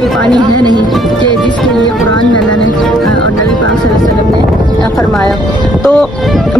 کوئی پانی ہے نہیں کہ جس کے لیے قرآن میں اللہ نے اور نبی پاک صلی اللہ علیہ وسلم نے فرمایا. تو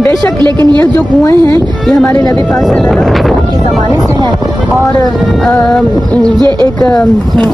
بے شک لیکن یہ جو کنویں ہیں یہ ہمارے نبی پاک صلی اللہ علیہ وسلم کے زمانے سے ہیں. اور یہ ایک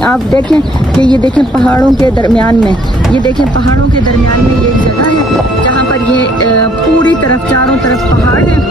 آپ دیکھیں کہ یہ دیکھیں پہاڑوں کے درمیان میں، یہ دیکھیں پہاڑوں کے درمیان میں یہ جگہ ہے جہاں پر یہ پوری طرف چاروں طرف پہاڑ ہیں،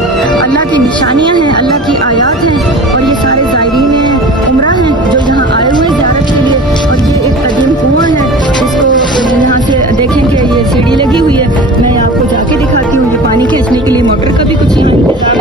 اللہ کی نشانیاں ہیں، اللہ کی آیات ہیں، اور یہ سارے زائرین عمرہ ہیں جو یہاں آئے ہوئے زیارت کے لیے. اور یہ ایک قدیم کنواں ہے، اس کو یہاں سے دیکھیں کہ یہ سیڑھی لگی ہوئی ہے. میں آپ کو جا کے دکھاتی ہوں. یہ پانی کھینچنے کے لیے موٹر کا بھی کچھ یہاں انتظام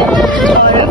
ہے.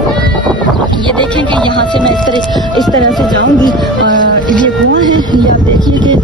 اور یہ دیکھیں کہ یہاں سے میں اس طرح سے جاؤں گی. یہ کنواں ہے، یہ آپ دیکھیے کہ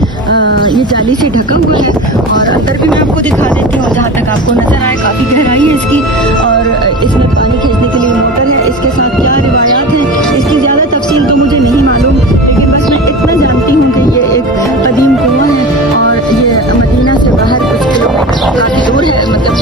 یہ جالی سے ڈھکا ہوا ہے. اور اندر بھی میں آپ کو دکھا دیتی ہوں جہاں تک آپ کو نظر آئے. کافی گہرائی ہے اس کی، اور اس میں پانی کھینچنے کے لیے موٹر ہے. اس کے ساتھ کیا روایات ہیں اس کی زیادہ تفصیل تو مجھے نہیں معلوم، لیکن بس میں اتنا جانتی ہوں کہ یہ ایک قدیم کنواں ہے اور یہ مدینہ سے باہر کچھ کلومیٹر کافی دور ہے، مطلب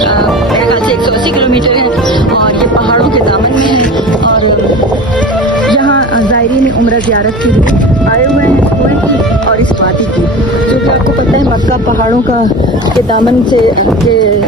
میرے خیال سے 180 کلومیٹر ہے، اور یہ پہاڑوں کے دامن میں ہے. اور یہاں زائرین عمرہ زیارت کے لیے آئے ہوئے ہیں اس کنویں کی اور اس وادی کی، جو کہ آپ کو پتہ ہے مکہ پہاڑوں کے دامن سے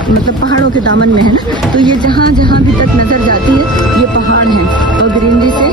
مطلب پہاڑوں کے دامن میں ہے نا. تو یہ جہاں جہاں بھی تک نظر جاتی ہے یہ پہاڑ ہیں، اور گرینری سے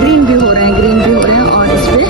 گرین بھی ہو رہے ہیں اور اس پہ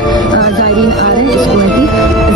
زائرین آ رہے ہیں اس کنویں کی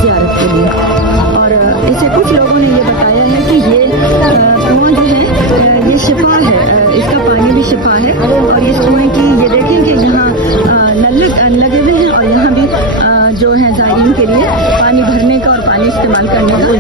زیارت کے لیے. اور اسے کچھ لوگوں نے یہ بتایا ہے کہ یہ کنواں جو ہے یہ شفا ہے، اس کا پانی بھی شفا ہے. اور اس کنویں کی یہ دیکھیں کہ یہاں نل لگے ہوئے ہیں، اور یہاں بھی جو ہے زائرین کے لیے پانی بھرنے کا اور پانی استعمال کرنے کا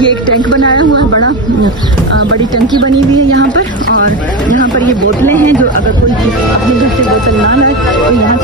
یہ ایک ٹینک بنایا ہوا ہے، بڑی ٹنکی بنی ہوئی ہے یہاں پر. اور یہاں پر یہ بوتلیں ہیں، جو اگر کوئی اپنے گھر سے بوتل نہ لائے تو یہاں